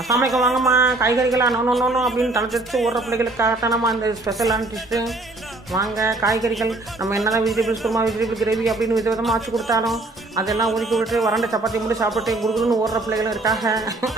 அசாமைக்கு வாங்கம்மா காய்கறிகளா நோ அப்படின்னு தலை தெரிச்சு ஓடுற பிள்ளைகளுக்காகத்தானம்மா அந்த ஸ்பெஷலான டிஷ்ஷு. வாங்க காய்கறிகள் நம்ம என்ன தான் வெஜிடபிள்ஸ் குருமா வெஜிடபிள் கிரேவி அப்படின்னு விதவிதமாக வச்சு கொடுத்தாலும் அதெல்லாம் ஒதுக்கி விட்டு வறண்ட சப்பாத்தி மட்டும் சாப்பிட்டு குடுகுடுன்னு ஓடுற பிள்ளைகளும் இருக்காங்க.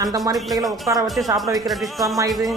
அந்த மாதிரி பிள்ளைகளை உட்கார வச்சு சாப்பிட வைக்கிற டிஷ் தான்மா இது.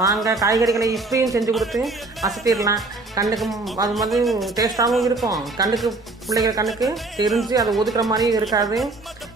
வாங்க காய்கறிகளை இப்படியும் செஞ்சு கொடுத்து அசத்திடலாம். கண்ணுக்கு அது மாதிரி டேஸ்ட்டாகவும் இருக்கும், கண்ணுக்கு பிள்ளைகள் கண்ணுக்கு தெரிஞ்சு அதை ஒதுக்குற மாதிரியும் இருக்காது.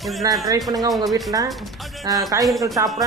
இது நான் ட்ரை பண்ணுங்கள் உங்கள் வீட்டில். காய்கறிகள் சாப்பிட்ற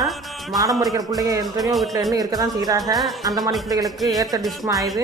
மாடம் பறிக்கிற பிள்ளைங்க எத்தனையோ வீட்டில் இன்னும் இருக்க தான் செய்கிறாங்க. அந்த மாதிரி பிள்ளைகளுக்கு ஏற்ற டிஷ்மா இது.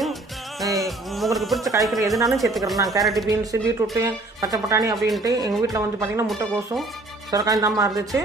உங்களுக்கு பிடிச்ச காய்கறி எதுனாலும் சேர்த்துக்கிறேன் நான். கேரட்டு, பீன்ஸு, பீட்ரூட்டு, பச்சை பட்டாணி அப்படின்ட்டு எங்கள் வீட்டில் வந்து பார்த்திங்கன்னா முட்டைக்கோசும் சுரக்காயும் தாம்மா இருந்துச்சு.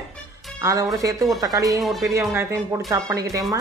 அதோட சேர்த்து ஒரு தக்காளியும் ஒரு பெரிய வெங்காயத்தையும் போட்டு சாப் பண்ணிக்கிட்டேம்மா.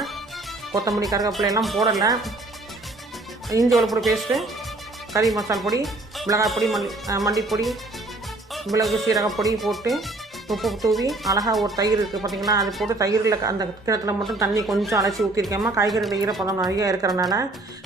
கொத்தமல்லி கருவேப்பிலையெல்லாம் போடலை. இஞ்சி வெள்ளைப்பூடி பேஸ்ட்டு, கறி மசால் பொடி, மிளகாய் பொடி, மல்லிப்பொடி, மிளகு சீரகப்பொடி போட்டு உப்பு தூவி அழகாக ஒரு தயிர் இருக்குது பார்த்திங்கன்னா, அது போட்டு தயிரில் அந்த கிணத்துல மட்டும் தண்ணி கொஞ்சம் அலசி ஊற்றிருக்கேம்மா. காய்கறியில் ஈரப்பதம் நிறைய இருக்கிறனால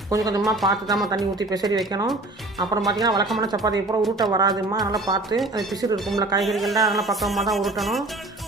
கொஞ்சம் கொஞ்சமாக பார்த்து தாம்மா தண்ணி ஊற்றி பெசரி வைக்கணும். அப்புறம் பார்த்திங்கன்னா வழக்கமான சப்பாத்தி பூரா உருட்டை வராதுமா, அதனால் பார்த்து அது பிசிறு இருக்கும்ல காய்கறிகளில், அதனால் பக்கமாக தான் உருட்டணும்.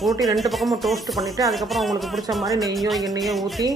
ஊட்டி 2 பக்கமும் டோஸ்ட் பண்ணிவிட்டு அதுக்கப்புறம் உங்களுக்கு பிடிச்ச மாதிரி நெய்யோ எண்ணெயோ ஊற்றி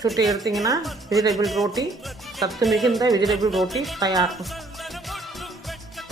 சுட்டு எடுத்திங்கன்னா வெஜிடபிள் ரோட்டி, சத்து மிகுந்த வெஜிடபிள் ரோட்டி தயார்.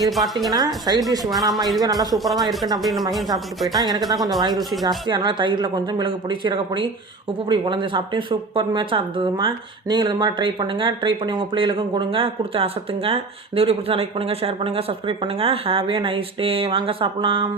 இது பார்த்தீங்கன்னா சைட் டிஷ் வேணாமா, இதுவே நல்லா சூப்பராக தான் இருக்குன்னு அப்படின்னு மகன் சாப்பிட்டு போயிட்டான். எனக்கு தான் கொஞ்சம் வாய் ருசி ஜாஸ்தி, அதனால் தயிரில் கொஞ்சம் மிளகு பொடி, சீரகப்பொடி, உப்பு பொடி குழந்தை சாப்பிட்டேன். சூப்பர் மேட்சாக இருந்ததுமா. நீங்கள் இது மாதிரி ட்ரை பண்ணுங்கள். ட்ரை பண்ணி உங்கள் பிள்ளைகளுக்கும் கொடுங்க, கொடுத்து அசத்துங்க. இந்த வீடியோ பிடிச்சா லைக் பண்ணுங்கள், ஷேர் பண்ணுங்கள், சப்ஸ்கிரைப் பண்ணுங்கள். Have a nice day. வாங்க சாப்பிட்லாம்.